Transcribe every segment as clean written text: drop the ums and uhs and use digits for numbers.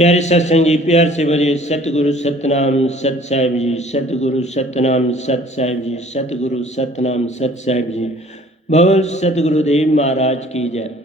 प्यारे सत्संग जी, प्यार से बोलिए सतगुरु सतनाम सत साहिब जी, सतगुरु सतनाम सत साहिब जी, सतगुरु सतनाम सत साहिब जी। बोल सतगुरुदेव महाराज की जय।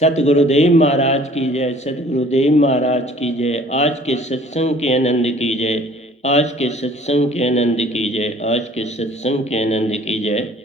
सतगुरुदेव महाराज की जय, सतगुरुदेव महाराज की जय। आज के सत्संग के आनंद की जय, आज के सत्संग के आनंद की जय, आज के सत्संग के आनंद की जय।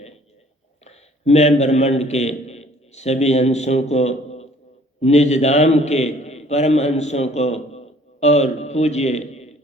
मैं ब्रह्मांड के सभी हंसों को, निजधाम के परमहंसों को और पूज्य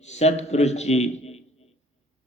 सतपुरुष जी,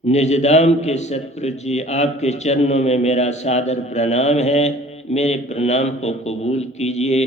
निजधाम के सतपुरुष जी, आपके चरणों में मेरा सादर प्रणाम है। मेरे प्रणाम को कबूल कीजिए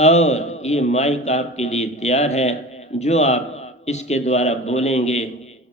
और ये माइक आपके लिए तैयार है। जो आप इसके द्वारा बोलेंगे,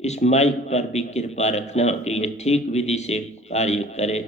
इस माइक पर भी कृपा रखना कि ये ठीक विधि से कार्य करे।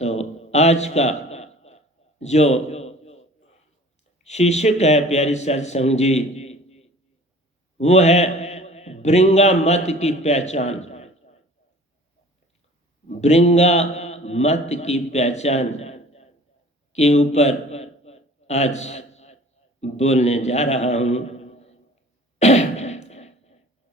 तो आज का जो शीर्षक है प्यारी सत्संग जी, वो है ब्रिंगा मत की पहचान। ब्रिंगा मत की पहचान के ऊपर आज बोलने जा रहा हूँ।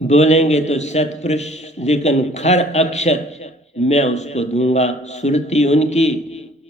बोलेंगे तो सतपुरुष, लेकिन खर अक्षर मैं उसको दूंगा, सुरती उनकी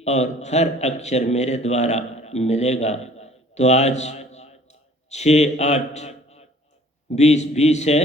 और खर अक्षर मेरे द्वारा मिलेगा। तो आज 6-8-20-20 है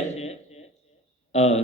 और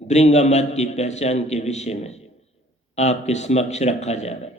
ब्रिंगा मत की पहचान के विषय में आपके समक्ष रखा जा रहा है।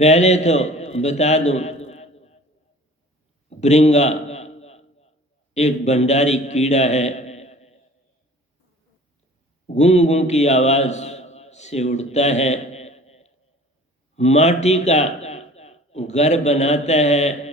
पहले तो बता दूं, ब्रिंगा एक भंडारी कीड़ा है। गूं गूं की आवाज से उड़ता है, माटी का घर बनाता है।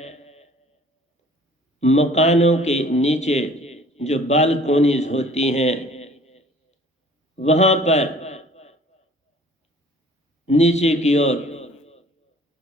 मकानों के नीचे जो बालकोनीज होती हैं, वहाँ पर नीचे की ओर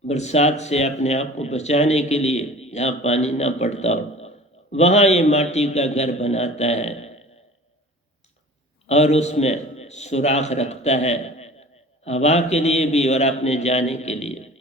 बरसात से अपने आप को बचाने के लिए, जहाँ पानी ना पड़ता हो, वहाँ ये माटी का घर बनाता है और उसमें सुराख रखता है, हवा के लिए भी और अपने जाने के लिए।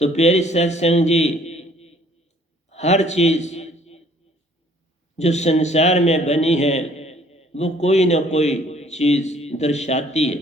तो प्यारी सत्संग जी, हर चीज जो संसार में बनी है वो कोई ना कोई चीज दर्शाती है।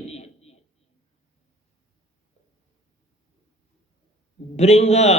ब्रिंगा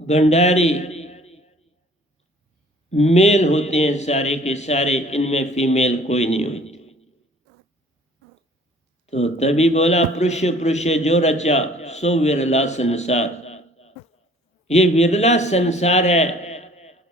भंडारी मेल होते हैं सारे के सारे, इनमें फीमेल कोई नहीं होती। तो तभी बोला पुरुष पुरुष जो रचा सो विरला संसार। ये विरला संसार है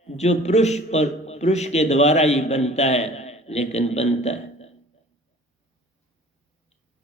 जो पुरुष और पुरुष के द्वारा ही बनता है, लेकिन बनता है।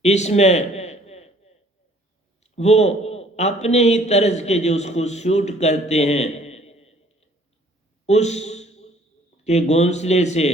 इसमें वो अपने ही तर्ज के जो उसको शूट करते हैं, उस के घोंसले से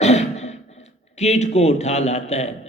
कीट को उठा लाता है।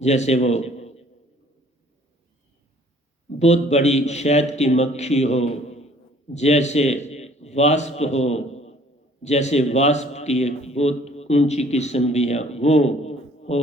जैसे वो बहुत बड़ी शहद की मक्खी हो, जैसे वास्प हो, जैसे वास्प की एक बहुत ऊंची किस्म भी है वो हो,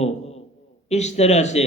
इस तरह से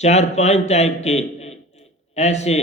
4-5 टाइप के ऐसे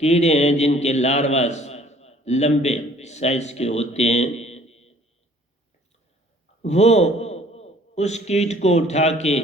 कीड़े हैं जिनके लार्वास लंबे साइज के होते हैं। वो उस कीट को उठा के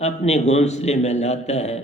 अपने घोंसले में लाता है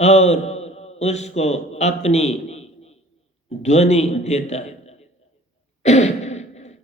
और उसको अपनी ध्वनि देता है,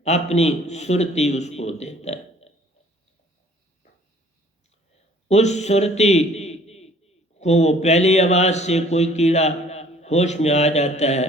अपनी सुरती उसको देता है। उस सुरती को वो पहली आवाज से कोई कीड़ा होश में आ जाता है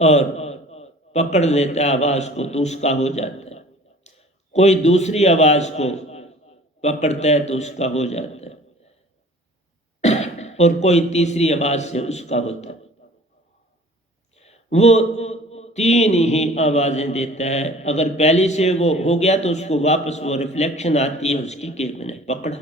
और पकड़ लेता है आवाज को, तो उसका हो जाता है। कोई दूसरी आवाज को पकड़ता है तो उसका हो जाता है, और कोई तीसरी आवाज से उसका होता है। वो 3 ही आवाजें देता है। अगर पहली से वो हो गया तो उसको वापस वो रिफ्लेक्शन आती है उसकी कि मैंने पकड़ा,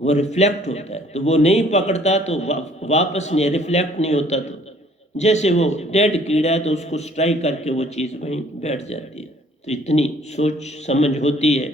वो रिफ्लेक्ट होता है। तो वो नहीं पकड़ता तो वापस नहीं रिफ्लेक्ट नहीं होता, तो जैसे वो डेड कीड़ा है तो उसको स्ट्राइक करके वो चीज़ वहीं बैठ जाती है। तो इतनी सोच समझ होती है।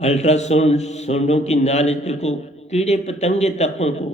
अल्ट्रासाउंड साउंडों की नॉलेज देखो, कीड़े पतंगे तकों को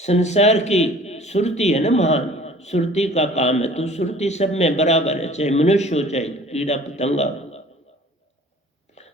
संसार की सुरती है ना महान, सुरती का काम है, तो सुरती सब में बराबर है, चाहे मनुष्य हो चाहे कीड़ा पतंगा हो,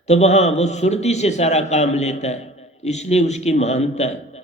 तो वहां वो सुरती से सारा काम लेता है, इसलिए उसकी महानता है।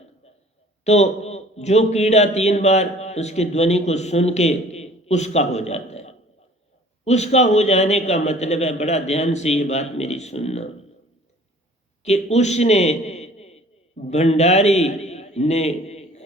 तो जो कीड़ा 3 बार उसकी ध्वनि को सुन के उसका हो जाता है, उसका हो जाने का मतलब है, बड़ा ध्यान से ये बात मेरी सुनना, कि उसने, भंडारी ने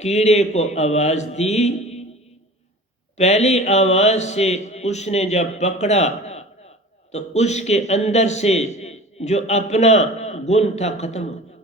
कीड़े को आवाज दी, पहली आवाज से उसने जब पकड़ा तो उसके अंदर से जो अपना गुण था खत्म हो गया।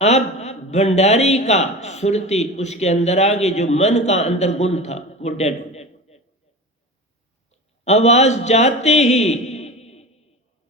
अब भंडारी का सुरती उसके अंदर आ गई, जो मन का अंदर गुण था वो डेड हो गया। आवाज जाते ही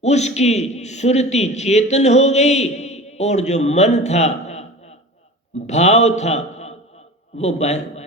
उसकी सुरती चेतन हो गई और जो मन था, भाव था, वो बाहर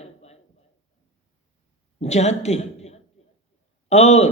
जाते, और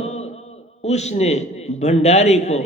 उसने भंडारी को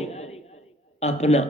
अपना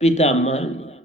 पिता मान लिया।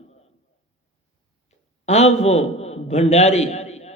अब वो भंडारी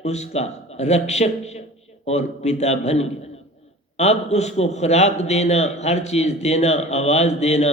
उसका रक्षक और पिता बन गया। अब उसको खुराक देना, हर चीज देना, आवाज देना,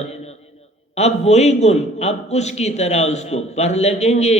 अब वही गुण अब उसकी तरह उसको पर लगेंगे,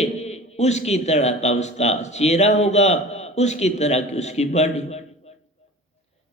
उसकी तरह का उसका चेहरा होगा, उसकी तरह की उसकी बॉडी।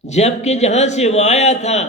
जबकि जहां से वो आया था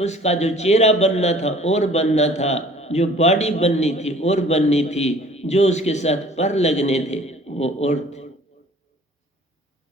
उसका जो चेहरा बनना था और बनना था, जो बॉडी बननी थी और बननी थी, जो उसके साथ पर लगने थे वो और थे।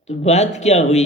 तो बात क्या हुई,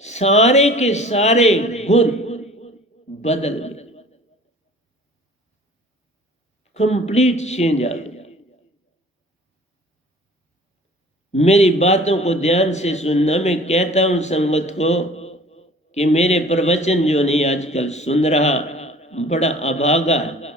सारे के सारे गुण बदल गए, कंप्लीट चेंज आ गया। मेरी बातों को ध्यान से सुनना। मैं कहता हूं संगत को कि मेरे प्रवचन जो नहीं आजकल सुन रहा बड़ा अभागा है।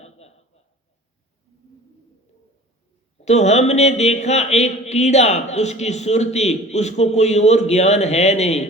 तो हमने देखा एक कीड़ा, उसकी सुरती, उसको कोई और ज्ञान है नहीं,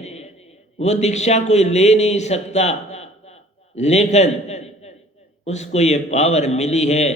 वो दीक्षा कोई ले नहीं सकता, लेकिन उसको ये पावर मिली है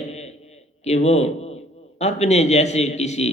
कि वो अपने जैसे किसी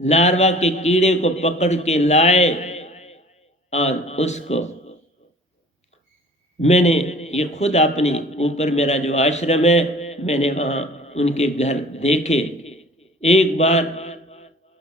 लार्वा के कीड़े को पकड़ के लाए और उसको, मैंने ये खुद अपनी ऊपर मेरा जो आश्रम है, मैंने वहाँ उनके घर देखे। एक बार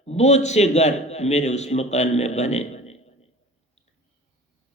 बहुत से घर मेरे उस मकान में बने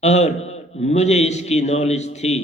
और मुझे इसकी नॉलेज थी।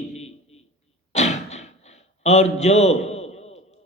और जो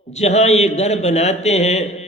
जहाँ ये घर बनाते हैं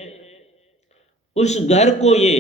उस घर को ये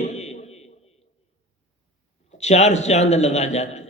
4 चांद लगा जाते हैं,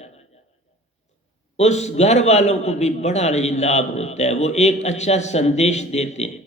उस घर वालों को भी बड़ा ही लाभ होता है, वो एक अच्छा संदेश देते हैं।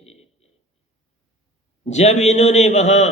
जब इन्होंने वहां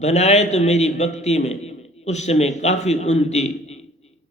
बनाए तो मेरी भक्ति में उस समय काफी उन्नति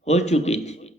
हो चुकी थी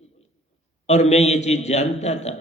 और मैं ये चीज जानता था।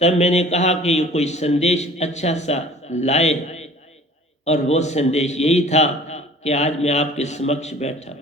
तब मैंने कहा कि ये कोई संदेश अच्छा सा लाए, और वो संदेश यही था कि आज मैं आपके समक्ष बैठा,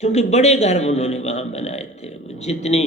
क्योंकि बड़े घर उन्होंने वहां बनाए थे। वो जितनी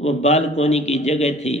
वो बालकोनी की जगह थी,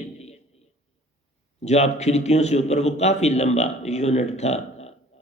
जो आप खिड़कियों से ऊपर, वो काफी लंबा यूनिट था,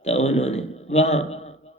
तो उन्होंने वहां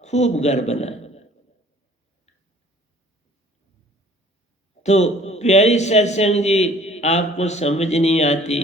खूब घर बनाए। तो प्यारी सत्संग जी, आपको समझ नहीं आती।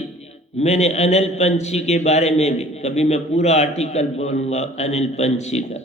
मैंने अनिल पंछी के बारे में भी कभी, मैं पूरा आर्टिकल बोलूंगा अनिल पंछी का।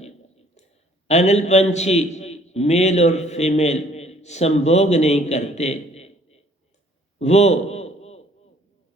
अनिल पंछी मेल और फीमेल संभोग नहीं करते, वो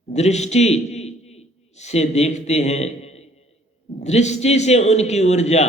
दृष्टि से देखते हैं, दृष्टि से उनकी ऊर्जा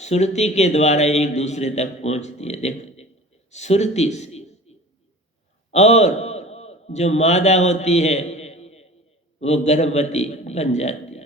सुरति के द्वारा एक दूसरे तक पहुंचती है। देखो, सुरति से। और जो मादा होती है वो गर्भवती बन जाती है।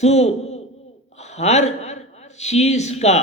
तो हर चीज का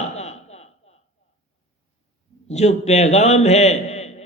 जो पैगाम है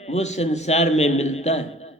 वो संसार में मिलता है,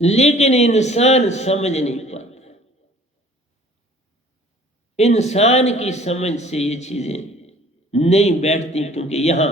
लेकिन इंसान समझ नहीं पाता। इंसान की समझ से ये चीजें नहीं बैठती, क्योंकि यहाँ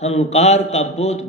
अहंकार का बहुत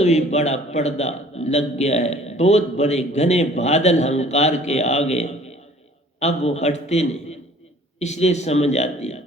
भी बड़ा पर्दा लग गया है। बहुत बड़े घने बादल अहंकार के आगे, अब वो हटते नहीं, इसलिए समझ आती है।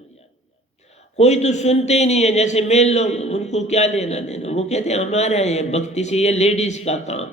कोई तो सुनते ही नहीं है, जैसे मेल लोग, उनको क्या लेना देना। वो कहते हैं हमारा ये भक्ति से, ये लेडीज का काम,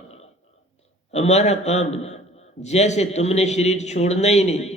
हमारा काम नहीं। जैसे तुमने शरीर छोड़ना ही नहीं,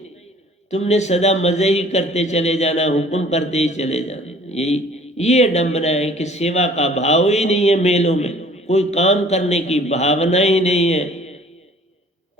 तुमने सदा मजे ही करते चले जाना, हुक्म करते ही चले जाना। ये डंबना है कि सेवा का भाव ही नहीं है मेलों में, कोई काम करने की भावना ही नहीं है।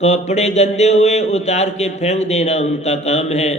कपड़े गंदे हुए उतार के फेंक देना उनका काम है।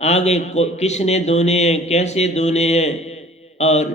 आगे किसने धोने हैं, कैसे धोने हैं, और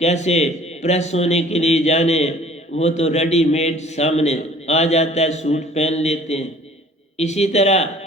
कैसे प्रेस होने के लिए जाने, वो तो रेडीमेड सामने आ जाता है, सूट पहन लेते हैं। इसी तरह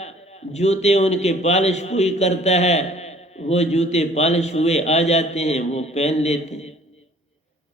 जूते उनके पॉलिश कोई करता है, वो जूते पॉलिश हुए आ जाते हैं, वो पहन लेते हैं।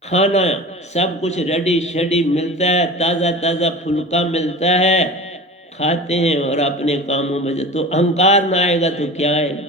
खाना सब कुछ रेडी शेडी मिलता है, ताज़ा ताज़ा फुल्का मिलता है, खाते हैं और अपने कामों में। तो अहंकार ना आएगा तो क्या आएगा,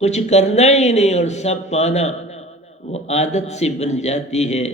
कुछ करना ही नहीं और सब पाना, वो आदत से बन जाती है।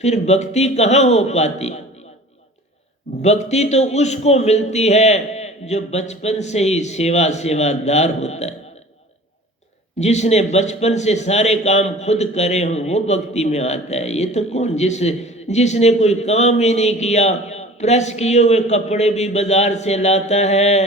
फिर भक्ति कहाँ हो पाती? भक्ति तो उसको मिलती है जो बचपन से ही सेवादार होता है। जिसने बचपन से सारे काम खुद करे हों वो भक्ति में आता है। ये तो कौन, जिसने कोई काम ही नहीं किया, प्रेस किए हुए कपड़े भी बाजार से लाता है,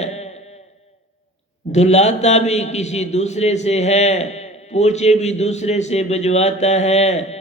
धुलाता भी किसी दूसरे से है, पोछे भी दूसरे से बजवाता है,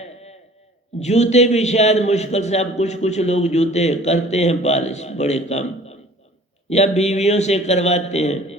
जूते भी शायद मुश्किल से, अब कुछ लोग जूते करते हैं पॉलिश बड़े कम, या बीवियों से करवाते हैं,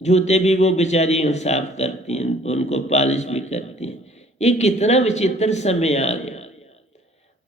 जूते भी वो बेचारी साफ करती हैं, उनको पॉलिश भी करती हैं। ये कितना विचित्र समय आ गया।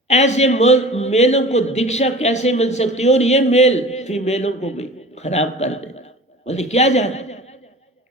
ऐसे मेलों को दीक्षा कैसे मिल सकती है? और ये मेल फीमेलों को भी खराब कर देता। बोलते क्या जाति,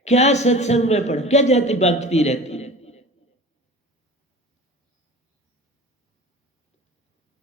क्या सत्संग में पढ़, क्या जाति भक्ति रहती है।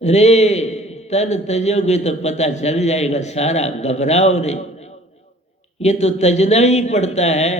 रे तन तजोगे तो पता चल जाएगा सारा, घबराओ नहीं, ये तो तजना ही पड़ता है।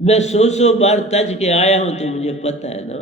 मैं 100 बार तज के आया हूं तो मुझे पता है ना,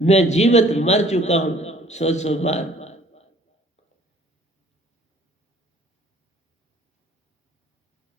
मैं जीवित मर चुका हूं 100 बार।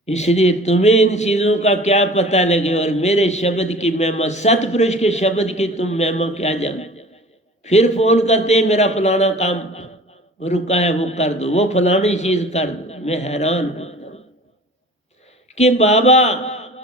इसलिए तुम्हें इन चीजों का क्या पता लगे, और मेरे शब्द की महिमा, सतपुरुष के शब्द की तुम महिमा क्या जानो। फिर फोन करते हैं मेरा फलाना काम रुका है, वो कर दो, वो फलानी चीज कर दो। मैं हैरान होता हूं कि बाबा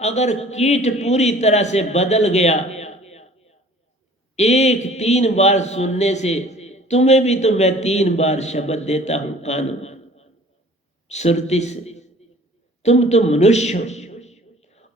अगर कीट पूरी तरह से बदल गया, एक 3 बार सुनने से, तुम्हें भी तो मैं 3 बार शब्द देता हूं कानों सुरती से, तुम तो मनुष्य हो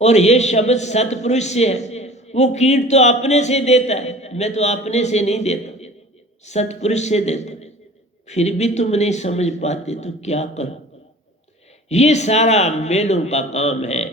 और ये शब्द सतपुरुष से है। वो कीट तो अपने से देता है, मैं तो अपने से नहीं देता, सतपुरुष से देता। फिर भी तुम नहीं समझ पाते तो क्या करो। ये सारा मेलों का काम है,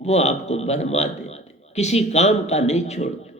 वो आपको बरमा देते, किसी काम का नहीं छोड़ते।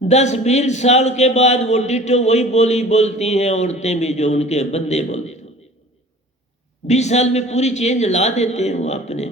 10-20 साल के बाद वो डिटो वही बोली बोलती हैं औरतें भी जो उनके बंदे बोलते। 20 साल में पूरी चेंज ला देते हैं वो अपने,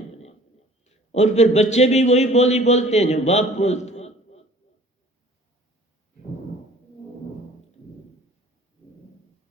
और फिर बच्चे भी वही बोली बोलते हैं जो बाप बोलते।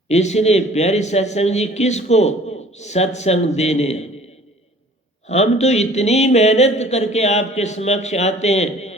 इसलिए प्यारी सत्संग जी किसको सत्संग देने, हम तो इतनी मेहनत करके आपके समक्ष आते हैं।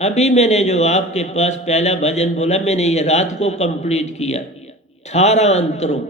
अभी मैंने जो आपके पास पहला भजन बोला, मैंने ये रात को कंप्लीट किया। 18 अंतरों,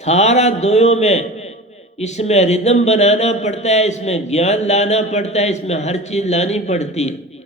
18 द्वयों में, इसमें रिदम बनाना पड़ता है, इसमें ज्ञान लाना पड़ता है, इसमें हर चीज लानी पड़ती है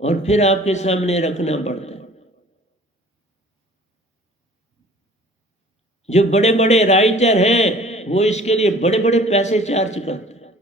और फिर आपके सामने रखना पड़ता है। जो बड़े बड़े राइटर हैं वो इसके लिए बड़े बड़े पैसे चार्ज करते हैं।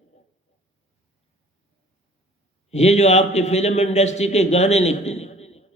ये जो आपके फिल्म इंडस्ट्री के गाने लिखते हैं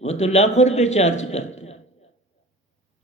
वो तो लाखों रुपए चार्ज करते हैं।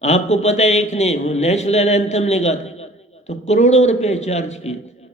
आपको पता है एक ने वो नेशनल एंथम लिखा था तो करोड़ों रुपए चार्ज किए थे।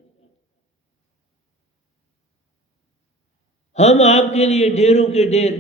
हम आपके लिए ढेरों के ढेर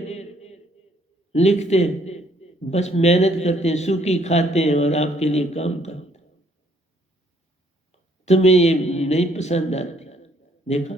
लिखते हैं, बस मेहनत करते हैं, सूखी खाते हैं और आपके लिए काम करते हैं। तुम्हें ये नहीं पसंद आती। देखा,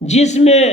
जिसमें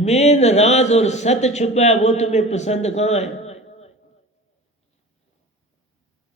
मेन राज और सत्य छुपा है वो तुम्हें पसंद कहाँ है?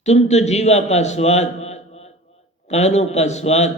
तुम तो जीवा का स्वाद, कानों का स्वाद,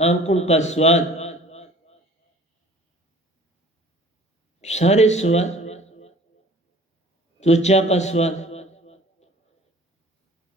आंखों का स्वाद, सारे स्वाद, त्वचा का स्वाद।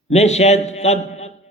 मैं शायद कब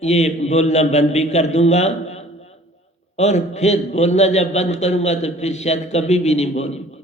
ये बोलना बंद भी कर दूंगा और फिर बोलना जब बंद करूंगा तो फिर शायद कभी भी नहीं बोलूंगा,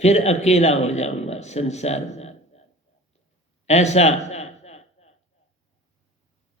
फिर अकेला हो जाऊंगा संसार में।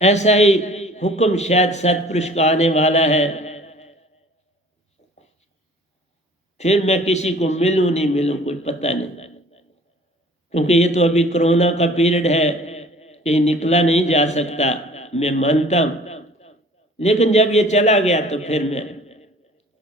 ऐसा ही हुक्म शायद सतपुरुष का आने वाला है। फिर मैं किसी को मिलूं नहीं मिलूं कोई पता नहीं, क्योंकि ये तो अभी कोरोना का पीरियड है, कहीं निकला नहीं जा सकता, मैं मानता हूं। लेकिन जब ये चला गया तो फिर मैं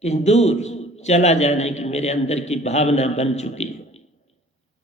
कहीं दूर चला जाने की मेरे अंदर की भावना बन चुकी है।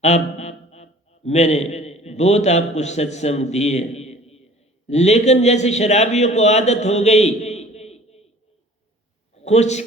अब मैंने बहुत आपको सत्संग दिए, लेकिन जैसे शराबियों को आदत हो गई,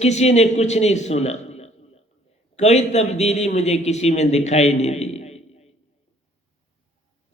किसी ने कुछ नहीं सुना, कोई तब्दीली मुझे किसी में दिखाई नहीं दी,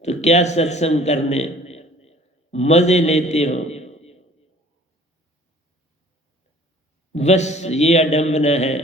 तो क्या सत्संग करने मजे लेते हो? बस ये अडंबना है।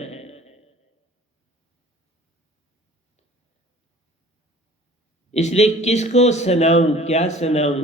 इसलिए किसको सुनाऊं, क्या सुनाऊं,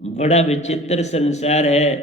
बड़ा विचित्र संसार है।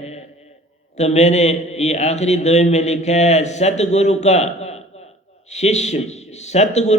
तो मैंने ये आखिरी दोहे में लिखा है, सतगुरु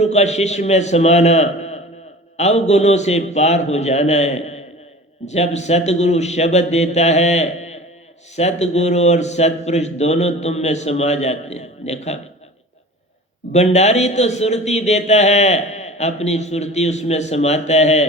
का शिष्य में समाना, अवगुणों से पार हो जाना है। जब सतगुरु शब्द देता है, सतगुरु और सतपुरुष दोनों तुम में समा जाते हैं। देखा, भंडारी तो सुरती देता है, अपनी सुरती उसमें समाता है।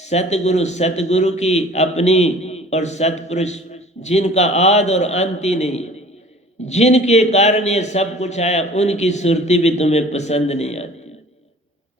सतगुरु की अपनी, और सतपुरुष जिनका आद और अंत ही नहीं, जिनके कारण ये सब कुछ आया, उनकी सुरती भी तुम्हें पसंद नहीं आती।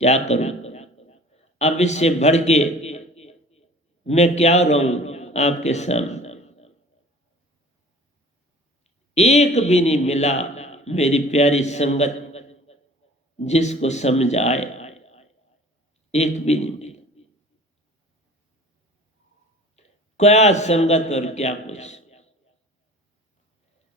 क्या करूं? अब इससे बढ़ के मैं क्या रहूं आपके सामने? एक भी नहीं मिला मेरी प्यारी संगत जिसको समझ आए, एक भी नहीं मिला। क्या संगत और क्या कुछ,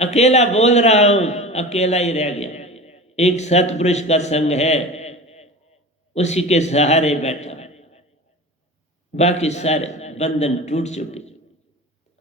अकेला बोल रहा हूं, अकेला ही रह गया। एक सतपुरुष का संग है, उसी के सहारे बैठा, बाकी सारे बंधन टूट चुके।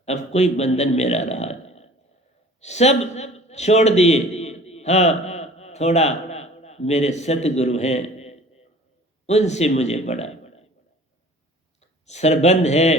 अब कोई बंधन मेरा रहा नहीं, सब छोड़ दिए। हाँ, थोड़ा मेरे सतगुरु हैं, उनसे मुझे बड़ा सरबंध है,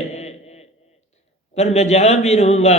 पर मैं जहां भी रहूंगा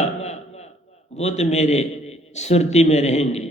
वो तो मेरे सुरती में रहेंगे।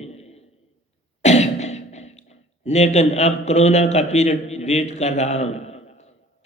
लेकिन अब कोरोना का पीरियड वेट कर रहा हूं,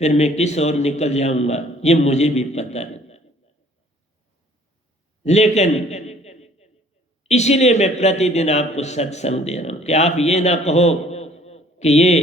फिर मैं किस ओर निकल जाऊंगा ये मुझे भी पता नहीं। लेकिन इसीलिए मैं प्रतिदिन आपको सत्संग दे रहा हूं कि आप ये ना कहो कि ये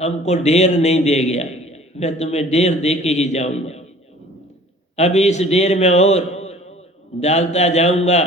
हमको ढेर नहीं दे गया। मैं तुम्हें ढेर दे के ही जाऊंगा। अभी इस ढेर में और डालता जाऊंगा,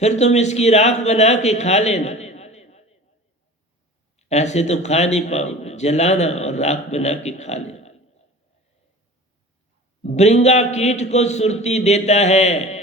फिर तुम इसकी राख बना के खा लेना। ऐसे तो खा नहीं पाओगे, जलाना और राख बना के खा लेना। भृंगा कीट को सुरती देता है,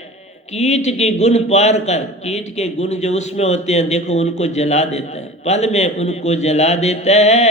कीट के गुण पार कर, कीट के गुण जो उसमें होते हैं देखो, उनको जला देता है, पल में उनको जला देता है,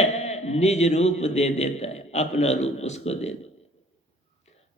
निज रूप दे देता है, अपना रूप उसको दे देता है।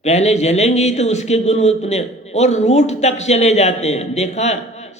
पहले जलेंगे ही तो उसके गुण उतने, और रूट तक चले जाते हैं। देखा,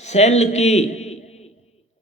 सेल की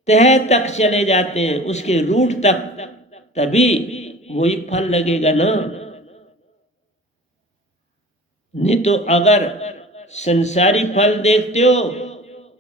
तह तक चले जाते हैं, उसके रूट तक, तभी वही फल लगेगा ना। नहीं तो अगर संसारी फल देखते हो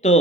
तो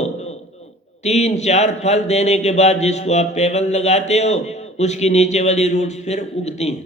3-4 फल देने के बाद जिसको आप पेवल लगाते हो, उसकी नीचे वाली रूट फिर उगती हैं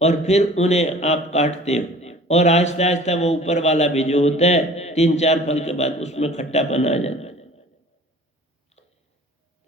और फिर उन्हें आप काटते हो, और आहिस्ता आहिस्ता वो ऊपर वाला भी जो होता है 3-4 फल के बाद उसमें खट्टापन आ जाता है।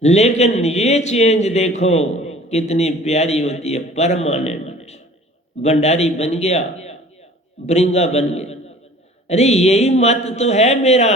लेकिन ये चेंज देखो कितनी प्यारी होती है, परमानेंट। भंडारी बन गया, ब्रिंगा बन गया, अरे यही मत तो है मेरा,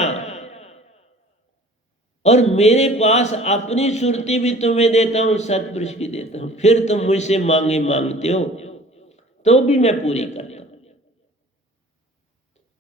और मेरे पास अपनी सुरती भी तुम्हें देता हूं, सतपुरुष की देता हूं, फिर तुम मुझसे मांगते हो तो भी मैं पूरी करता हूं,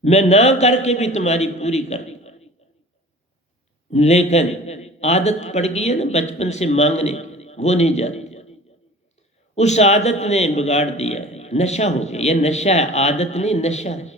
मैं ना करके भी तुम्हारी पूरी करता हूं। लेकिन आदत पड़ गई है ना बचपन से मांगने, वो नहीं जाती, उस आदत ने बिगाड़ दिया है, नशा हो गया। ये नशा है, आदत नहीं, नशा है।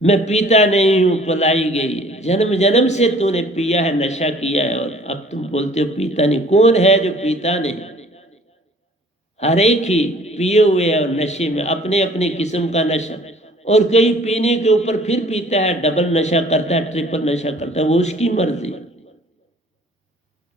मैं पीता नहीं हूं, पलाई गई है, जन्म जन्म से तूने पिया है, नशा किया है, और अब तुम बोलते हो पीता नहीं। कौन है जो पीता नहीं? हर एक ही पिए हुए है और नशे में, अपने अपने किस्म का नशा। और कई पीने के ऊपर फिर पीता है, डबल नशा करता है, ट्रिपल नशा करता है, वो उसकी मर्जी।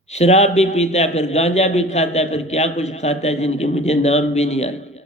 शराब भी पीता है, फिर गांजा भी खाता है, फिर क्या कुछ खाता है जिनके मुझे नाम भी नहीं आते।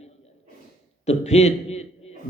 तो फिर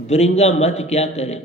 ब्रिंगा मत क्या करे।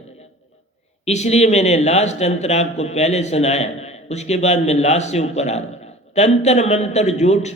इसलिए मैंने लास्ट अंतर आपको पहले सुनाया, उसके बाद मैं लास्ट से ऊपर आ रहा। तंत्र मंत्र झूठ,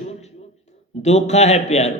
धोखा है प्यार।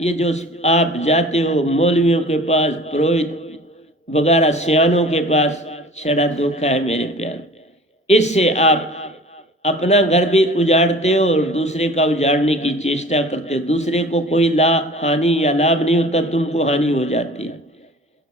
ये जो आप जाते हो मौलवियों के पास, पुरोहित वगैरह सियानों के पास, छड़ा धोखा है मेरे प्यार। इससे आप अपना घर भी उजाड़ते हो और दूसरे का उजाड़ने की चेष्टा करते हो। दूसरे को कोई हानि या लाभ नहीं होता, तुमको हानि हो जाती है।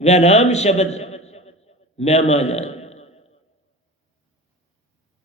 वह नाम शब्द मैमा जाए,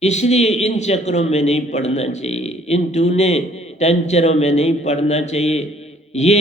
इसलिए इन चक्रों में नहीं पड़ना चाहिए, इन टूने टंचरों में नहीं पड़ना चाहिए। ये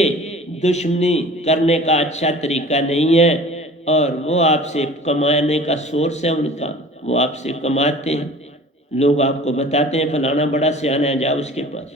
दुश्मनी करने का अच्छा तरीका नहीं है, और वो आपसे कमाने का सोर्स है उनका, वो आपसे कमाते हैं। लोग आपको बताते हैं फलाना बड़ा सियाना है, जाओ उसके पास,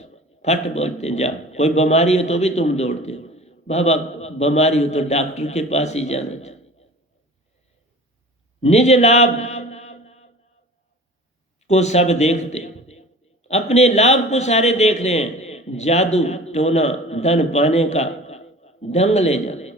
फट बोलते हैं जाओ। कोई बीमारी हो तो भी तुम दौड़ते हो, बाबा बीमारी हो तो डॉक्टर के पास ही जाना चाहिए। निज लाभ को सब देखते, अपने लाभ को सारे देख रहे हैं। जादू टोना धन पाने का ढंग ले जाए,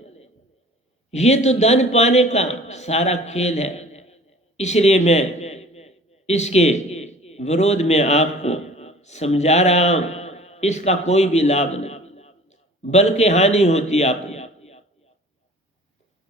ये तो धन पाने का सारा खेल है। इसलिए मैं इसके विरोध में आपको समझा रहा हूं, इसका कोई भी लाभ नहीं बल्कि हानि होती है आपको।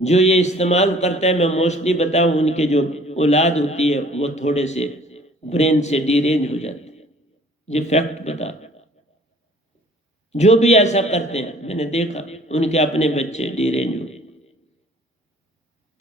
जो ये इस्तेमाल करता है, मैं मोस्टली बताऊं, उनके जो औलाद होती है वो थोड़े से ब्रेन से डीरेंज हो जाते हैं, ये फैक्ट बता। जो भी ऐसा करते हैं मैंने देखा, उनके अपने बच्चे डीरेंज हो।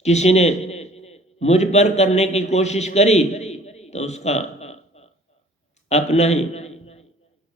किसी ने मुझ पर करने की कोशिश करी तो उसका अपना ही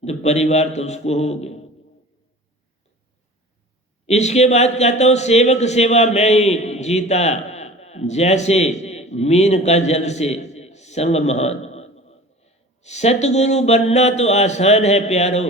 जो परिवार तो उसको हो गया। इसके बाद कहता हूं, सेवक सेवा मैं ही जीता, जैसे मीन का जल से संग महान। सतगुरु बनना तो आसान है प्यारो,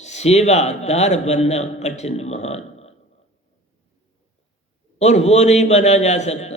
सेवादार बनना कठिन महान। और वो नहीं बना जा सकता,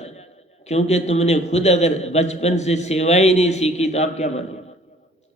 क्योंकि तुमने खुद अगर बचपन से सेवा ही नहीं सीखी तो आप क्या बनो?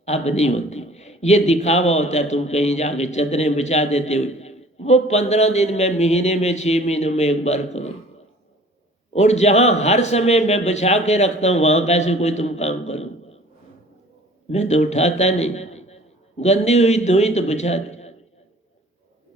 अब नहीं होती। ये दिखावा होता है, तुम कहीं जाके चदरें बिछा देते हो, वो 15 दिन में, महीने में, 6 महीनों में एक बार करो। और जहां हर समय मैं बिछा के रखता हूं, वहां कैसे कोई तुम काम करो? मैं तो उठाता नहीं, गंदी हुई धोई तो बिछा दी।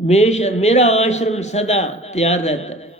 मेरा आश्रम सदा तैयार रहता है,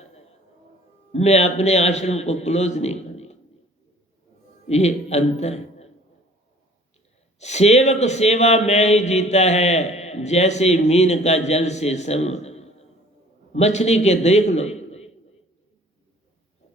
मैं अपने आश्रम को क्लोज नहीं करता। ये अंतर है। सेवक सेवा में ही जीता है, जैसे मीन का जल से संग। मछली के देख लो,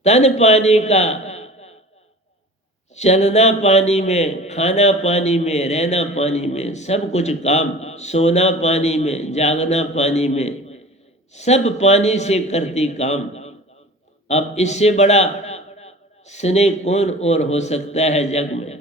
तन पानी का, चलना पानी में, खाना पानी में, रहना पानी में, सब कुछ काम। सोना पानी में, जागना पानी में, सब पानी से करती काम। अब इससे बड़ा स्नेह कौन और हो सकता है जग में?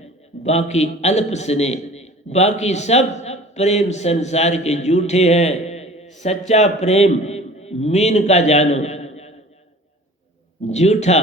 बाकी अल्प स्नेह, बाकी सब प्रेम संसार के झूठे हैं। सच्चा प्रेम मीन का जानो, झूठा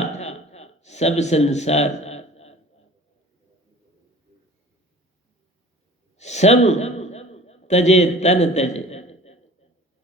सब संसार। संग तजे तन तजे,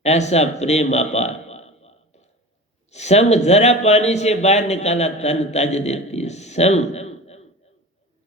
ऐसा प्रेम अपार। संग जरा पानी से बाहर निकाला तन तज देती है। संग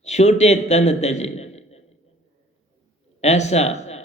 छोटे तन तजे, ऐसा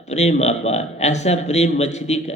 प्रेम अपार, ऐसा प्रेम मछली का।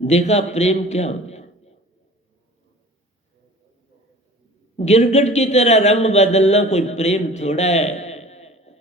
देखा प्रेम क्या होता है? गिरगिट की तरह रंग बदलना कोई प्रेम थोड़ा है।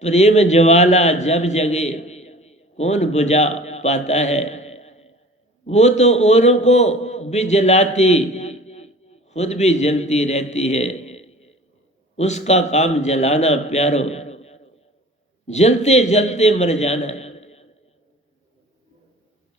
प्रेम ज्वाला जब जगे कौन बुझा पाता है। वो तो औरों को भी जलाती, खुद भी जलती रहती है। उसका काम जलाना प्यारो, जलते जलते मर जाना है।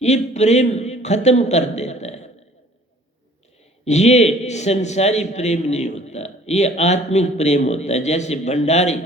ये प्रेम खत्म कर देता है। ये संसारी प्रेम नहीं होता, ये आत्मिक प्रेम होता है। जैसे भंडारी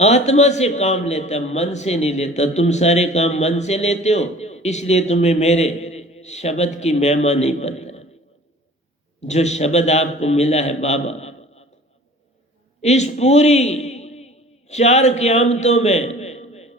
आत्मा से काम लेता, मन से नहीं लेता। तुम सारे काम मन से लेते हो, इसलिए तुम्हें मेरे शब्द की महिमा नहीं पता है। जो शब्द आपको मिला है बाबा, इस पूरी 4 क़यामतों में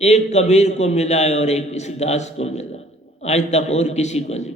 एक कबीर को मिला है और एक इस दास को मिला, आज तक और किसी को नहीं।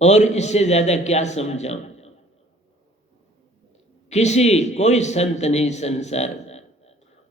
और इससे ज्यादा क्या समझाऊं? किसी कोई संत नहीं संसार।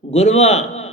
गुरवा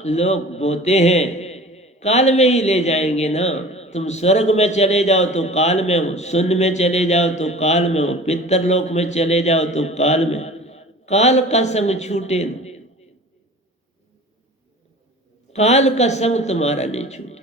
लोग बोते हैं, काल में ही ले जाएंगे ना। तुम स्वर्ग में चले जाओ तो काल में हो, शून्य में चले जाओ तो काल में हो, पितरलोक में चले जाओ तो काल में। काल का संग छूटे ना, काल का संग तुम्हारा नहीं छूटे।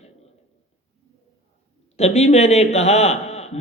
तभी मैंने कहा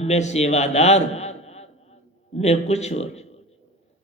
मैं सेवादार, मैं कुछ हो।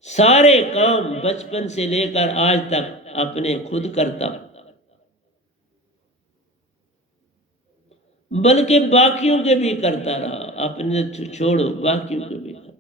सारे काम बचपन से लेकर आज तक अपने खुद करता हूं, बल्कि बाकियों के भी करता रहा। अपने छोड़ो, बाकियों के भी करता।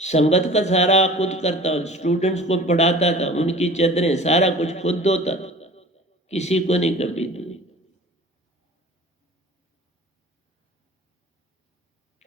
संगत का सारा खुद करता हूं, स्टूडेंट्स को पढ़ाता था, उनकी चादरें सारा कुछ खुद धोता था, किसी को नहीं कभी दी।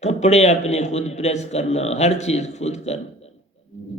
कपड़े अपने खुद प्रेस करना, हर चीज खुद करना,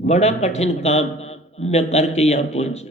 बड़ा कठिन काम मैं करके यहां पहुंचा।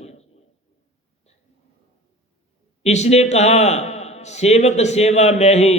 इसने कहा सेवक सेवा में ही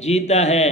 जीता है,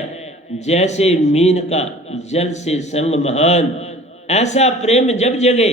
जैसे मीन का जल से संग महान। ऐसा प्रेम जब जगे,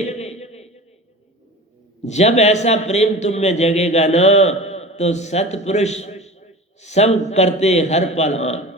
जब ऐसा प्रेम तुम में जगेगा ना, तो सतपुरुष संग करते हर पल आन।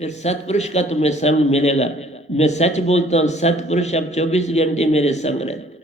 फिर सतपुरुष का तुम्हें संग मिलेगा। मैं सच बोलता हूं, सतपुरुष अब 24 घंटे मेरे संग रहते।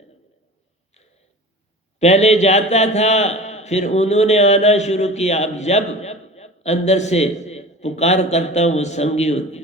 पहले जाता था, फिर उन्होंने आना शुरू किया। अब जब अंदर से पुकार करता हूं, वो संगी होती।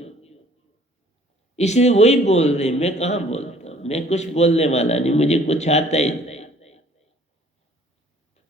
इसलिए वही बोल रहे, मैं कहाँ बोलता हूं, मैं कुछ बोलने वाला नहीं, मुझे कुछ आता ही नहीं।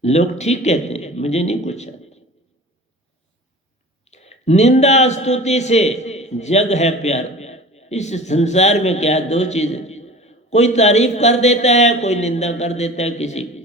लोग ठीक कहते हैं, मुझे नहीं कुछ आता। निंदा स्तुति से जग है प्यार। इस संसार में क्या दो चीजें, कोई तारीफ कर देता है, कोई निंदा कर देता है किसी की।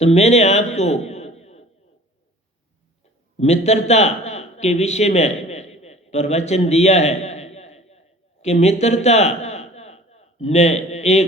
तो मैंने आपको मित्रता के विषय में प्रवचन दिया है कि मित्रता में एक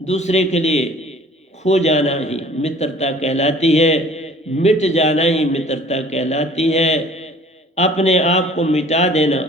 दूसरे के लिए खो जाना ही मित्रता कहलाती है, मिट जाना ही मित्रता कहलाती है, अपने आप को मिटा देना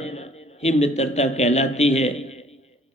ही मित्रता कहलाती है।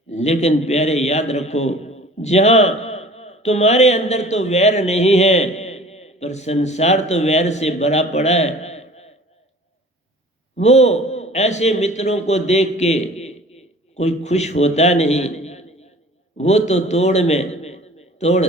लेकिन प्यारे याद रखो, जहां तुम्हारे अंदर तो वैर नहीं है, पर संसार तो वैर से भरा पड़ा है। वो ऐसे मित्रों को देख के कोई खुश होता नहीं, वो तो तोड़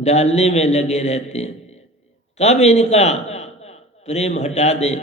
डालने में लगे रहते हैं। कब इनका प्रेम हटा दें।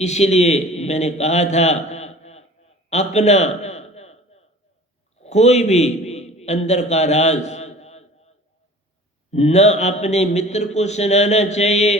इसीलिए मैंने कहा था, अपना कोई भी अंदर का राज न अपने मित्र को सुनाना चाहिए,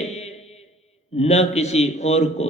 न किसी और को।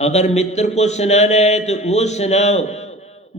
अगर मित्र को सुनाना है तो वो सुनाओ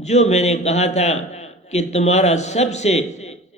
जो मैंने कहा था कि तुम्हारा सबसे,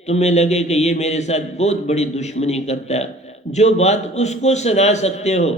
तुम्हें लगे कि ये मेरे साथ बहुत बड़ी दुश्मनी करता है, जो बात उसको सुना सकते हो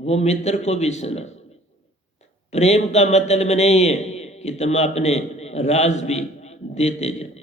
वो मित्र को भी सुना। प्रेम का मतलब नहीं है कि तुम अपने राज भी देते जाओ।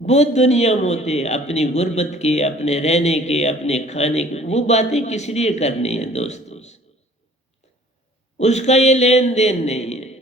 बहुत दुनिया में होते, अपनी गुर्बत के, अपने रहने के, अपने खाने के, वो बातें किस लिए करनी है दोस्तों। उसका ये लेन देन नहीं है।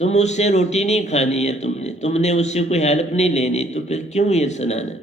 तुम उससे रोटी नहीं खानी है, तुमने उससे कोई हेल्प नहीं लेनी, तो फिर क्यों ये सुनाना।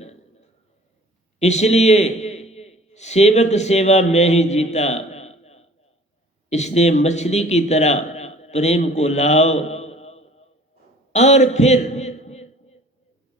इसलिए सेवक सेवा में ही जीता, इसलिए मछली की तरह प्रेम को लाओ। और फिर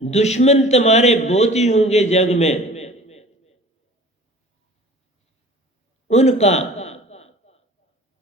दुश्मन तुम्हारे बहुत ही होंगे जग में, उनका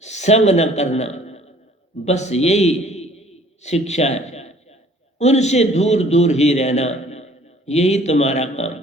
संग न करना, बस यही शिक्षा है। उनसे दूर दूर ही रहना, यही तुम्हारा काम।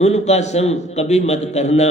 उनका संग कभी मत करना,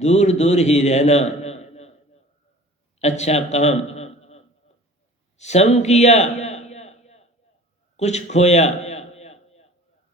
दूर दूर ही रहना, अच्छा काम। संग किया कुछ खोया,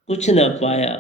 कुछ ना पाया,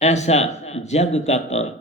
ऐसा जग का काम।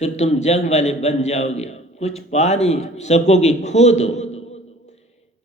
फिर तुम जग वाले बन जाओगे, कुछ पा नहीं सकोगे, खो दो।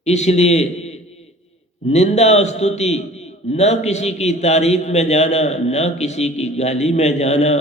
इसलिए निंदा और स्तुति, ना किसी की तारीफ में जाना, ना किसी की गाली में जाना,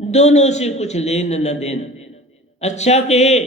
दोनों से कुछ लेन न देन। अच्छा कहे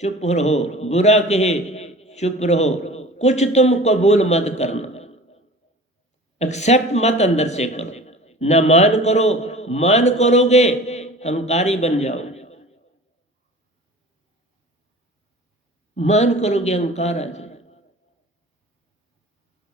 चुप रहो, बुरा कहे चुप रहो, कुछ तुम कबूल मत करना, एक्सेप्ट मत अंदर से करो। न मान करो, मान करोगे अहंकारी बन जाओगे, मान करोगे अहंकार आ जाए।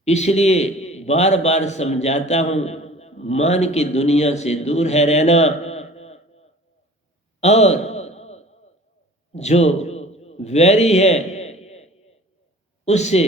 इसलिए बार बार समझाता हूं, मान की दुनिया से दूर है रहना, और जो वैरी है उससे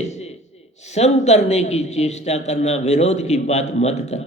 संग करने की चेष्टा करना, विरोध की बात मत कर।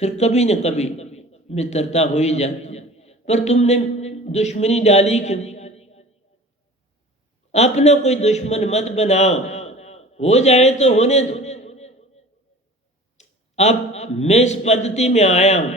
फिर कभी न कभी मित्रता हो ही जाती है। पर तुमने दुश्मनी डाली क्यों? अपना कोई दुश्मन मत बनाओ, हो जाए तो होने दो। अब मैं इस पद्धति में आया हूं,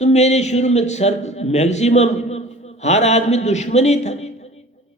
तो मेरे शुरू में सर मैक्सिमम हर आदमी दुश्मन ही था,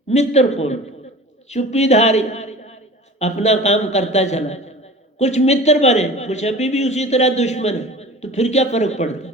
मित्र कौन? चुप्पीधारी, अपना काम करता चला। कुछ मित्र बने, कुछ अभी भी उसी तरह दुश्मन है, तो फिर क्या फर्क पड़ता?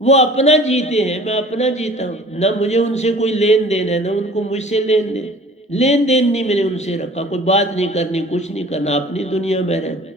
वो अपना जीते हैं, मैं अपना जीता हूं। ना मुझे उनसे कोई लेन देन है, ना उनको मुझसे लेन देन। लेन देन नहीं मैंने उनसे रखा, कोई बात नहीं करनी, कुछ नहीं करना, अपनी दुनिया में रहना।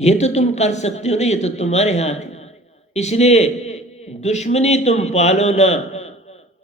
ये तो तुम कर सकते हो ना, ये तो तुम्हारे हाथ है। इसलिए दुश्मनी तुम पालो ना,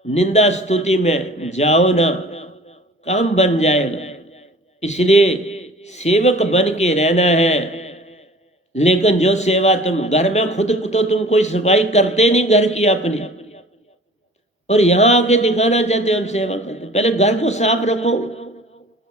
निंदा स्तुति में जाओ ना, काम बन जाएगा। इसलिए सेवक बन के रहना है। लेकिन जो सेवा तुम घर में, खुद तो तुम कोई सफाई करते नहीं घर की अपनी, और यहां आके दिखाना चाहते हो हम सेवा करते। पहले घर को साफ रखो।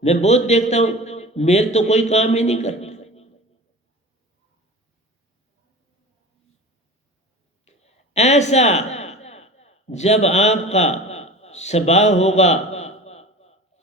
मैं बहुत देखता हूं मेल तो कोई काम ही नहीं करते। ऐसा जब आपका स्वभाव होगा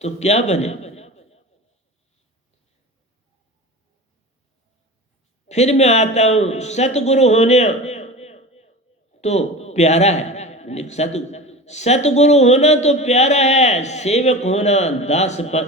तो क्या बने? फिर मैं आता हूं, सतगुरु होने तो प्यारा है। सतगुरु होना तो प्यारा है, सेवक होना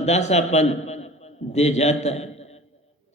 दासापन दे जाता है।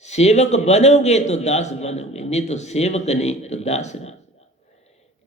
सेवक बनोगे तो दास बनोगे, नहीं तो सेवक नहीं तो दास नहीं।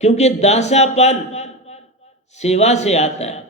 क्योंकि दासापन सेवा से आता है,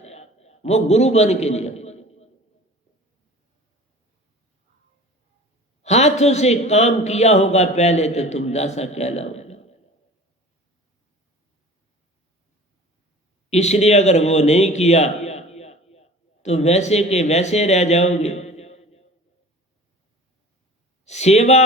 वो गुरु बन के लिए हाथों से काम किया होगा पहले, तो तुम दासा कहलाओगे। इसलिए अगर वो नहीं किया तो वैसे के वैसे रह जाओगे। सेवा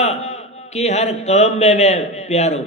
के हर काम में वह प्यारो,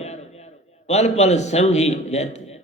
पल पल संग ही रहते हैं।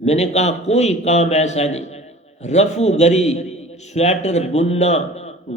मैंने कहा कोई काम ऐसा नहीं, रफू गरी, स्वेटर बुनना,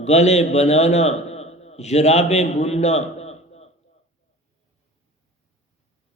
गले बनाना, जुराबें बुनना,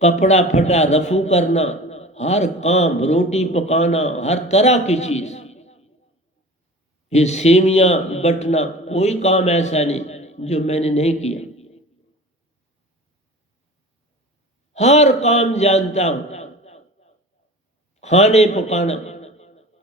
कपड़ा फटा रफू करना, हर काम, रोटी पकाना, हर तरह की चीज, ये सेवियां बटना, कोई काम ऐसा नहीं जो मैंने नहीं किया। हर काम जानता हूं, खाने पकाना,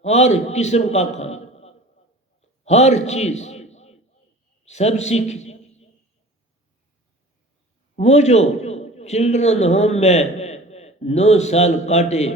हर किस्म का खाना, हर चीज सब सीखी। वो जो चिल्ड्रन होम में 9 साल काटे,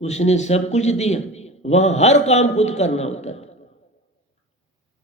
उसने सब कुछ दिया। वहां हर काम खुद करना होता था।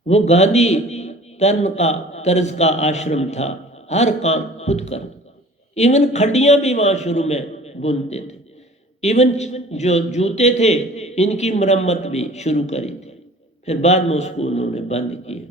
वो गांधी तर्ज का आश्रम था, हर काम खुद करना। इवन खड्डियां भी वहां शुरू में बुनते थे। इवन जो जूते थे इनकी मरम्मत भी शुरू करी थी। फिर बाद में उसको उन्होंने बंद किया,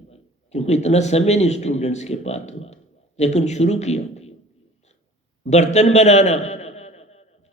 क्योंकि इतना समय नहीं स्टूडेंट्स के पास होता, लेकिन शुरू किया। बर्तन बनाना,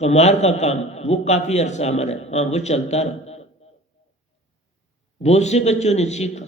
कमार का काम, वो काफी अरसा हमारा, हाँ, वो चलता रहा। बहुत से बच्चों ने सीखा,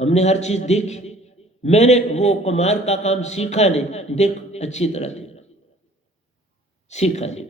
हमने हर चीज देखी। मैंने वो कुम्हार का काम सीखा नहीं, देख अच्छी तरह देखा, सीखा नहीं।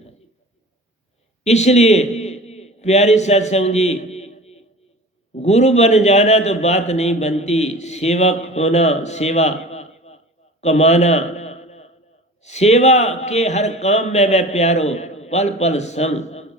इसलिए प्यारे सत्संग जी, गुरु बन जाना तो बात नहीं बनती, सेवक होना, सेवा कमाना, सेवा के हर काम में वह प्यारो पल पल संग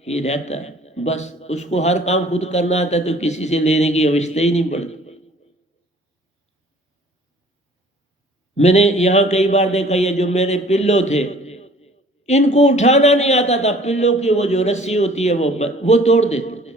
ही रहता है। बस उसको हर काम खुद करना आता है, तो किसी से लेने की आवश्यकता ही नहीं पड़ती। मैंने यहाँ कई बार देखा, ये जो मेरे पिल्लो थे, इनको उठाना नहीं आता था। पिल्लो की वो जो रस्सी होती है वो तोड़ देते थे।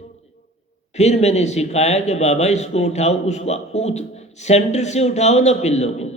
फिर मैंने सिखाया कि बाबा इसको उठाओ, उसको सेंटर से उठाओ ना पिल्लो को।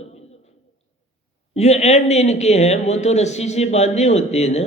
जो एंड इनके हैं वो तो रस्सी से बांधे होते हैं ना,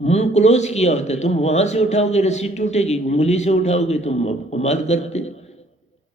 मुंह क्लोज किया होता है। तुम वहां से उठाओगे रस्सी टूटेगी, उंगली से उठाओगे तुम कमाल करते।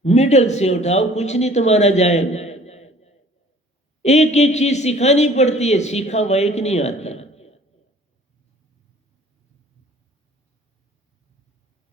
मिडल से उठाओ, कुछ नहीं तुम्हारा जाएगा। एक एक चीज सिखानी पड़ती है, सीखा हुआ एक नहीं आता।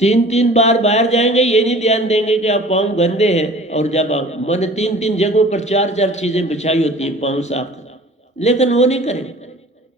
3-3 बार बाहर जाएंगे, ये नहीं ध्यान देंगे कि आप पाँव गंदे हैं, और जब आप मैंने 3-3 जगहों पर 4-4 चीजें बिछाई होती हैं पाँव साफ, लेकिन वो नहीं करें,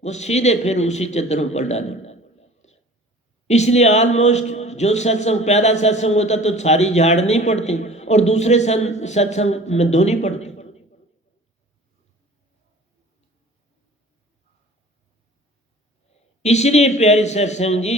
वो सीधे फिर उसी चद्दरों पर डालें। इसलिए ऑलमोस्ट जो सत्संग, पहला सत्संग होता तो सारी झाड़नी पड़ती, और दूसरे सत्संग में धोनी पड़ती। इसलिए प्यारे सत्संग जी,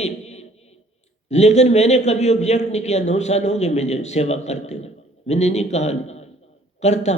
लेकिन मैंने कभी ऑब्जेक्ट नहीं किया। 9 साल हो गए मुझे सेवा करते हुए, मैंने नहीं कहा नहीं करता।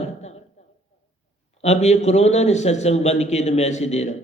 अब ये कोरोना ने सत्संग बंद किए तो मैं ऐसे दे रहा।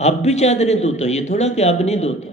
अब भी चादरें धोता हूँ, ये थोड़ा कि अब नहीं धोता,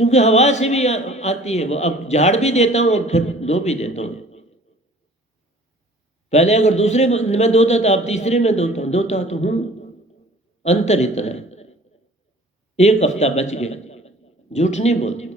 क्योंकि हवा से भी आती है वो। अब झाड़ भी देता हूँ और फिर धो भी देता हूँ। पहले अगर दूसरे में धोता था, अब तीसरे में धोता तो हूँ। अंतर इतना है, 1 हफ्ता बच गया, झूठ नहीं बोलते।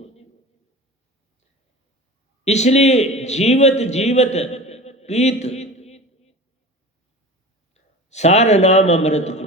इसलिए जीवत पीत सार नाम अमृत को।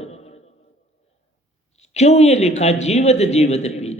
क्यों ये लिखा जीवत पीत?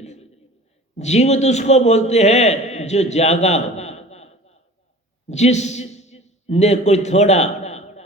जीवत उसको बोलते हैं जो जागा हो, जिसने कोई थोड़ा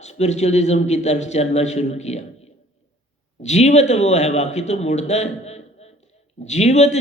स्पिरिचुअलिज्म की तरफ चलना शुरू किया। जीवत वो है, बाकी तो मुड़ना है। जीवत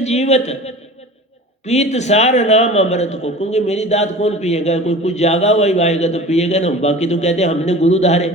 पीत सार नाम अमृत को, क्योंकि मेरी दात कौन पिएगा? कोई कुछ जागा हुआ ही आएगा तो पिएगा ना। बाकी तो कहते हैं हमने गुरु धारे,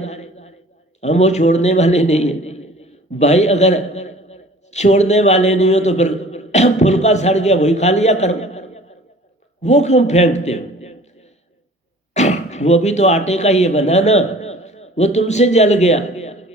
हम वो छोड़ने वाले नहीं है भाई। अगर छोड़ने वाले नहीं हो तो फिर फुलका सड़ गया वही खा लिया करो, वो क्यों फेंकते हो? वो भी तो आटे का ही बना ना, वो तुमसे जल गया,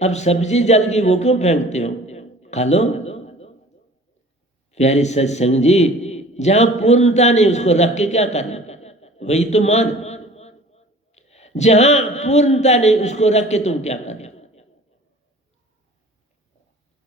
अब सब्जी जल गई, वो क्यों फेंकते हो? खा लो। प्यारे सत्संग जी, जहां पूर्णता नहीं उसको रख के क्या करना, वही तो मान। जहां पूर्णता नहीं उसको रख के तुम क्या करना?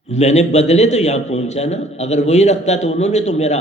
मैंने बदले तो यहां पहुंचा ना। अगर वही रखता तो उन्होंने तो मेरा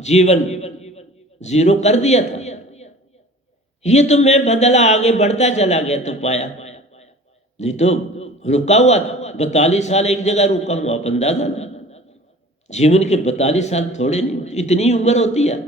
जीवन 0 कर दिया था। ये तो मैं बदला, आगे बढ़ता चला गया तो पाया, नहीं तो रुका हुआ था। 42 साल एक जगह रुका हुआ, अंदाजा था। जीवन के 42 साल थोड़े नहीं, इतनी उम्र होती है।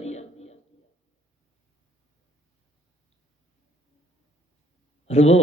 और वो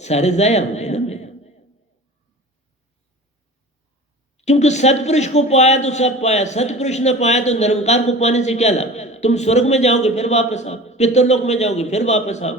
सारे जाया होंगे ना मेरे, क्योंकि सतपुरुष को पाया तो सब पाया, सतपुरुष ने पाया तो निरंकार को पाने से क्या लाभ? तुम स्वर्ग में जाओगे फिर वापस आओ, पितरलोक में जाओगे फिर वापस आओ,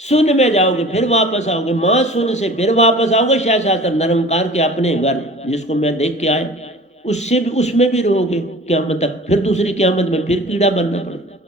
शून्य में जाओगे फिर वापस आओगे, महाशून्य से फिर वापस आओगे शास्त्र निरंकार के अपने घर, जिसको मैं देख के आया, उससे भी, उसमें भी रहोगे क़यामत तक। फिर दूसरी क़यामत में फिर कीड़ा बनना पड़ेगा।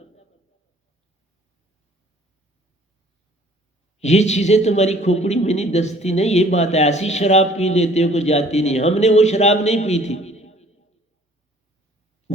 ये चीजें तुम्हारी खोपड़ी में नहीं दसती नहीं। ये बात है, ऐसी शराब पी लेते हो को जाती नहीं। हमने वो शराब नहीं पी थी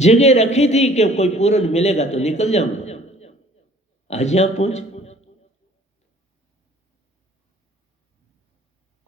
जगह रखी थी कि कोई पूर्ण मिलेगा तो निकल जाऊंगा, आज यहां पहुंच।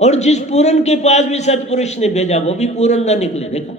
और जिस पूर्ण के पास भी सतपुरुष ने भेजा वो भी पूर्ण ना निकले। देखा,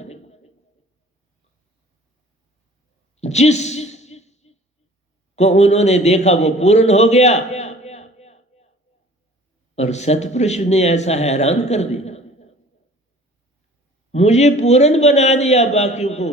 जिस को उन्होंने देखा वो पूर्ण हो गया, और सतपुरुष ने ऐसा हैरान कर दिया, मुझे पूर्ण बना दिया, बाकियों को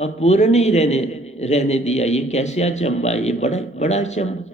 अपूर्ण ही रहने दिया। ये कैसे अचंबा, ये बड़ा बड़ा अचंबा।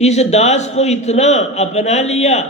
इस दास को इतना अपना लिया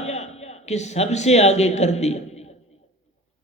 कि सबसे आगे कर दिया,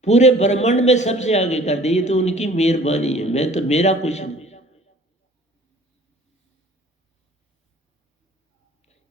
पूरे ब्रह्मांड में सबसे आगे कर दिया। ये तो उनकी मेहरबानी है, मैं तो, मेरा कुछ नहीं।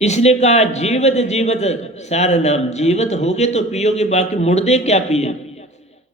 इसलिए कहा जीवत जीवत सारा नाम, जीवत होगे तो पियोगे, बाकी मुर्दे क्या पिए।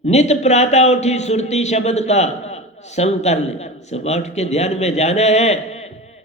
नित प्रातः उठी सुरती शब्द का संग कर ले, सुबह उठ के ध्यान में जाना है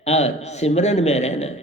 और सिमरन में रहना है।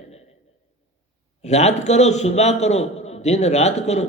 रात करो सुबह करो, दिन रात करो,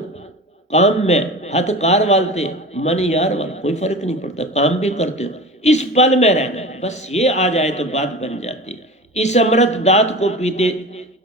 काम में हाथ कार वालते मन यार वाल, कोई फर्क नहीं पड़ता, काम भी करते हो, इस पल में रहना है। बस ये आ जाए तो बात बन जाती है। इस अमृत दात को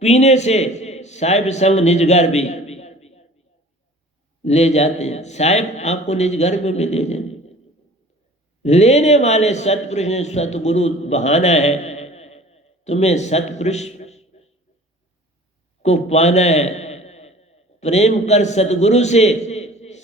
पीने से साहिब संग निज घर भी ले जाते हैं। साहिब आपको निज घर में भी ले जाए। लेने वाले सतपुरुष ने सतगुरु बहाना है, तुम्हें सतपुरुष को पाना है। प्रेम कर सतगुरु से,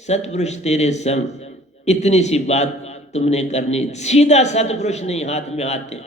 सतपुरुष तेरे संग। इतनी सी बात तुमने करनी। सीधा सतपुरुष नहीं हाथ में आते,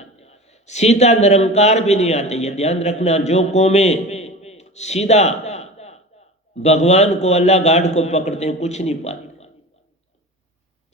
सीधा निरंकार भी नहीं आते। ये ध्यान रखना, जो कौमें सीधा भगवान को, अल्लाह गाड को पकड़ते हैं, कुछ नहीं पाते।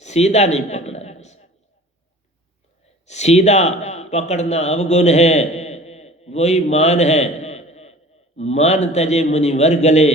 सीधा नहीं पकड़ा, सीधा पकड़ना अवगुण है, वही मान है। मान तजे मुनिवर गले,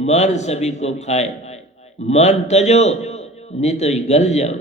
मान सभी को खाए। मान तजो नहीं तो गल जाओ।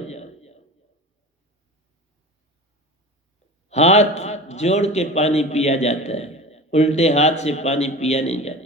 हाथ जोड़ के पानी पिया जाता है, उल्टे हाथ से पानी पिया नहीं जाता।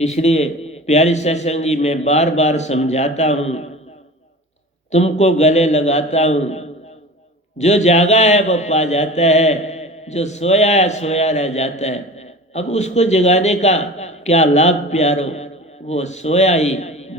इसलिए प्यारी सत्संगी, मैं बार बार समझाता हूं, तुमको गले लगाता हूं। जो जागा है वो पा जाता है, जो सोया है सोया रह जाता है। अब उसको जगाने का क्या लाभ प्यारो, वो सोया ही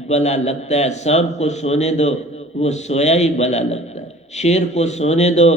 भला लगता है। शाम को सोने दो, वो सोया ही भला लगता है। शेर को सोने दो,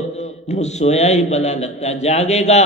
वो सोया ही भला लगता है। जागेगा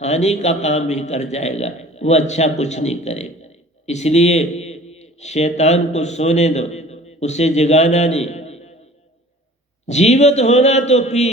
हानि का काम ही कर जाएगा, वो अच्छा कुछ नहीं करेगा। इसलिए शैतान को सोने दो, उसे जगाना नहीं। जीवित होना तो पी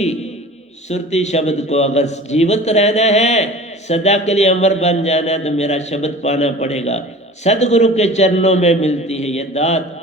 सुरती शब्द को, अगर जीवित रहना है, सदा के लिए अमर बन जाना है, तो मेरा शब्द पाना पड़ेगा। सतगुरु के चरणों में मिलती है ये दात।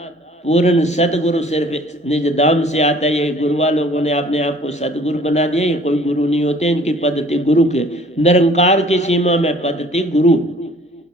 पूर्ण सतगुरु सिर्फ निज धाम से आता है। ये गुरुआ लोगों ने अपने आप को सतगुरु बना दिया, ये कोई गुरु नहीं होते। इनकी पद्धति गुरु के, निरंकार की सीमा में पद्धति गुरु।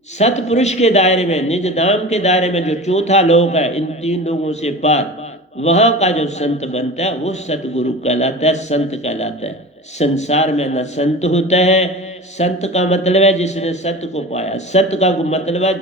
सतपुरुष के दायरे में, निज धाम के दायरे में जो चौथा लोक है, इन तीन लोगों से पार, वहां का जो संत बनता है वो सतगुरु कहलाता है, संत कहलाता है। संसार में न संत होता है। संत का मतलब है जिसने सत्य को पाया। सत्य का मतलब है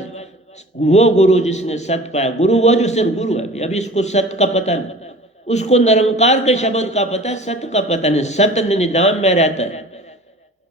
वो गुरु जिसने सत्य पाया। गुरु वो जो सिर्फ गुरु है, अभी इसको सत्य का पता नहीं, उसको निरंकार के शब्द का पता है, सत्य का पता नहीं। सत्य निधाम में रहता है,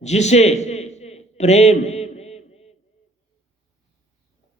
जिसे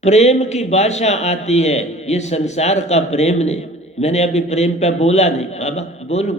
प्रेम की भाषा आती है। ये संसार का प्रेम नहीं। मैंने अभी प्रेम पे बोला नहीं, अब बोलूं,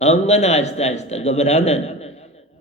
आऊंगा ना आहिस्ता आहिस्ता, घबराना नहीं।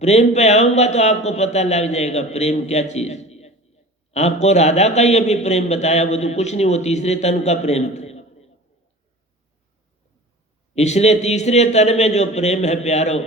प्रेम पे आऊंगा तो आपको पता लग जाएगा प्रेम क्या चीज। आपको राधा का ही अभी प्रेम बताया, वो तो कुछ नहीं, वो तीसरे तन का प्रेम था। इसलिए तीसरे तन में जो प्रेम है प्यारो,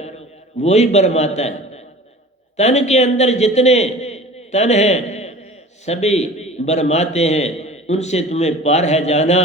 वो ही बरमाता है। तन के अंदर जितने तन हैं सभी बरमाते हैं, उनसे तुम्हें पार है जाना।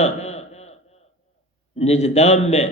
निजधाम में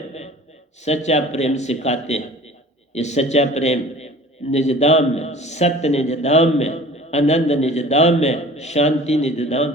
सच्चा प्रेम सिखाते हैं। ये सच्चा प्रेम निजधाम में, सत्य निजधाम में, आनंद निजधाम में, शांति निजधाम।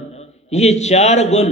ये चार गुण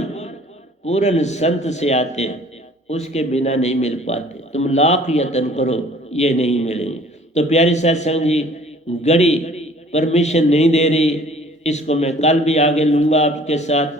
पूर्ण संत से आते हैं, उसके बिना नहीं मिल पाते। तुम लाख यत्न करो ये नहीं मिलेंगे। तो प्यारी सत्संग जी, घड़ी परमिशन नहीं दे रही, इसको मैं कल भी आगे लूँगा आपके साथ,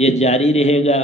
ये जारी रहेगा।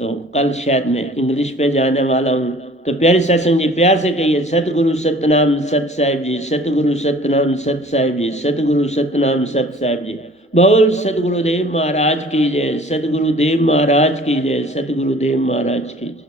तो कल शायद मैं इंग्लिश पे जाने वाला हूँ। तो प्यारे सत्संग जी प्यार से कहिए सतगुरु सतनाम सत साहिब जी, सतगुरु सतनाम सत साहिब जी, सतगुरु सतनाम सत साहिब जी। बोल सतगुरुदेव महाराज की जय, सतगुरुदेव महाराज की जय, सतगुरुदेव महाराज की जय।